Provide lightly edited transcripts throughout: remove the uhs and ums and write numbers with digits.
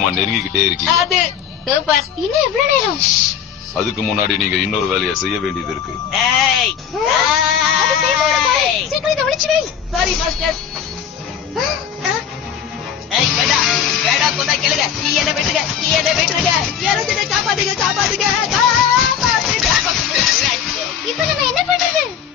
கொஞ்சமா நெருங்கிக்கிட்டே இருக்கீங்க. அது சூப்பர். இன்னும் எவ்வளவு நேரம்? அதுக்கு முன்னாடி நீங்க இன்னொரு வேலையை செய்ய வேண்டியது இருக்கு. ஏய் அது செய்யணும். சீக்கிரம் இத ஒளிச்சு வை. Sorry master. ஏய் வேடா வேடா போடா கேளுங்க. நீ என்ன விட்டுங்க. யாராவது என்ன காப்பாத்துங்க. இப்போ நம்ம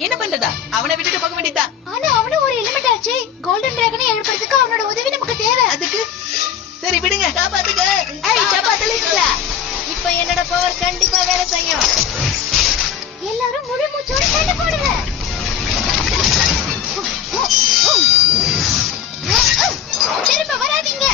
என்ன பண்றதா? அவனை விட்டுட்டு போக வேண்டியதா? ஆனா அவனும் ஒரு எலிமெண்ட் ஆச்சு. கோல்டன் டிராகனை ஏற்படுத்துக்க அவனோட உதவி நமக்கு தேவை. அதுக்கு சரி விடுங்க. காப்பாத்துங்க. ஏய் காப்பாத்தலீங்களா? இப்போ என்னோட பவர் கண்டிப்பா வேலை செய்யும். எல்லாரும் முழு மூச்சோட சண்டை போடுங்க. திரும்ப வராதீங்க.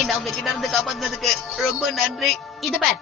என்ன அவங்க கிட்ட இருந்து காப்பாத்துனதுக்கு ரொம்ப நன்றி. இது பார்,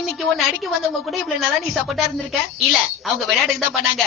இன்னைக்கு உன்னை அடிக்க வந்தவங்க கூட இவ்வளவு நல்லா நீ சப்போர்ட்டா இருந்திருக்க. இல்ல அவங்க விளையாட்டுக்கு தான் பண்ணாங்க.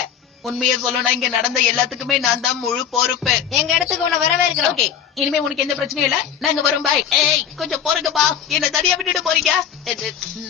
உண்மையை சொல்லணும்னா இங்க நடந்த எல்லாத்துக்குமே நான் தான் முழு பொறுப்பு. எங்க இடத்துக்கு உன்னை வரவே இருக்கிறோம். ஓகே, இனிமே உனக்கு எந்த பிரச்சனையும் இல்ல. நாங்க வரோம். பாய். ஏய் கொஞ்சம் போறங்கப்பா. என்ன தனியா விட்டுட்டு போறீங்க?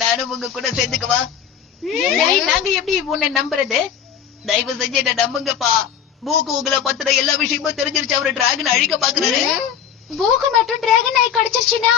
நானும் உங்க கூட சேர்ந்துக்குவா. நாங்க எப்படி உன்னை நம்புறது? தயவு செஞ்சு என்ன நம்புங்கப்பா. பூக்கு உங்களை பத்திர எல்லா விஷயமும் தெரிஞ்சிருச்சு. அவரு டிராகன் அழிக்க பாக்குறாரு. பூக்கு மட்டும் டிராகன் ஆகி கடிச்சிருச்சுன்னா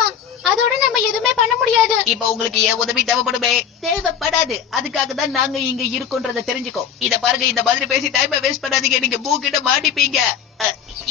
அதோட நம்ம எதுவுமே பண்ண முடியாது. இப்ப உங்களுக்கு ஏன் உதவி தேவைப்படுமே? தேவைப்படாது. அதுக்காக தான் நாங்க இங்க இருக்கோன்றத தெரிஞ்சுக்கோ. இத பாருங்க, இந்த மாதிரி பேசி டைமை வேஸ்ட் பண்ணாதீங்க. நீங்க பூ கிட்ட மாட்டிப்பீங்க.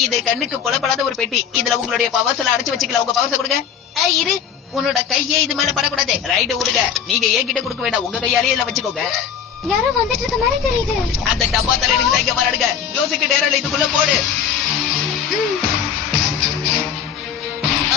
இது கண்ணுக்கு புலப்படாத ஒரு பெட்டி. இதுல உங்களுடைய பவர்ஸ் எல்லாம் அடைச்சு வச்சுக்கலாம். உங்க பவர்ஸ கொடுங்க. இரு, உன்னோட கையே இது மேல படக்கூடாது. ரைட் விடுங்க. நீங்க ஏன் கிட்ட கொடுக்க வேண்டாம். உங்க கையாலேயே எல்லாம் வச்சுக்கோங்க. யாரோ வந்துட்டு இருக்க மாதிரி தெரியுது. அந்த டப்பா தலையில இங்க வராடுங்க. யோசிக்க நேரம் இதுக்குள்ள போடு.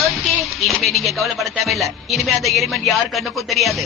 ஓகே, இனிமே நீங்க கவலைப்பட தேவையில்ல. இனிமே அந்த எலிமெண்ட் யார் கண்ணுக்கும் தெரியாது.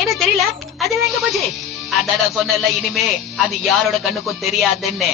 என்ன தெரியல? அது எங்க போச்சு? அதான் நான் சொன்னல, இனிமே அது யாரோட கண்ணுக்கும் தெரியாதுன்னு.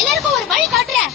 எல்லாருக்கும் ஒரு வழி காட்டுறேன்.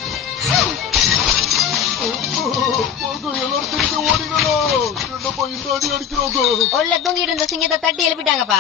உள்ள தூங்கிட்டு இருந்த சிங்கத்தை தட்டி எழுப்பிட்டாங்கப்பா.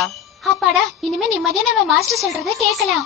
அப்பாடா, இனிமே நிம்மதியா நம்ம மாஸ்டர் சொல்றத கேட்கலாம்.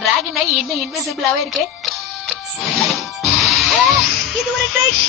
டிராகன் ஐ இன்னும் இன்விசிபிளாவே இருக்கு. இது ஒரு ட்ரிக்.